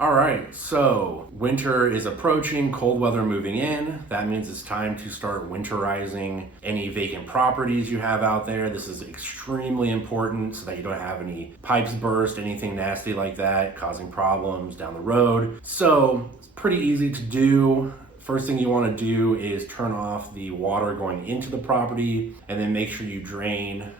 All right, so winter is approaching, cold weather moving in. That means it's time to start winterizing any vacant properties you have out there. This is extremely important so that you don't have any pipes burst, anything nasty like that, causing problems down the road. So it's pretty easy to do. First thing you want to do is turn off the water going into the property, and then make sure you drain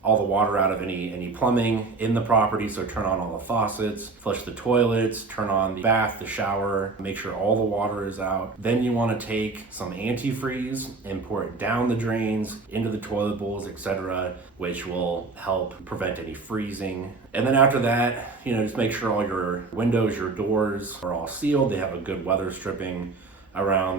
all the water out of any plumbing in the property. So turn on all the faucets, flush the toilets, turn on the bath, the shower, make sure all the water is out. Then you want to take some antifreeze and pour it down the drains, into the toilet bowls, etc., which will help prevent any freezing. And then after that, just make sure all your windows, your doors are all sealed. They have a good weather stripping around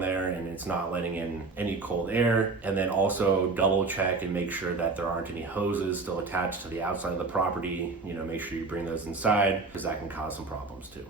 there and it's not letting in any cold air. And then also double check and make sure that there aren't any hoses still attached to the outside of the property. Make sure you bring those inside because that can cause some problems too.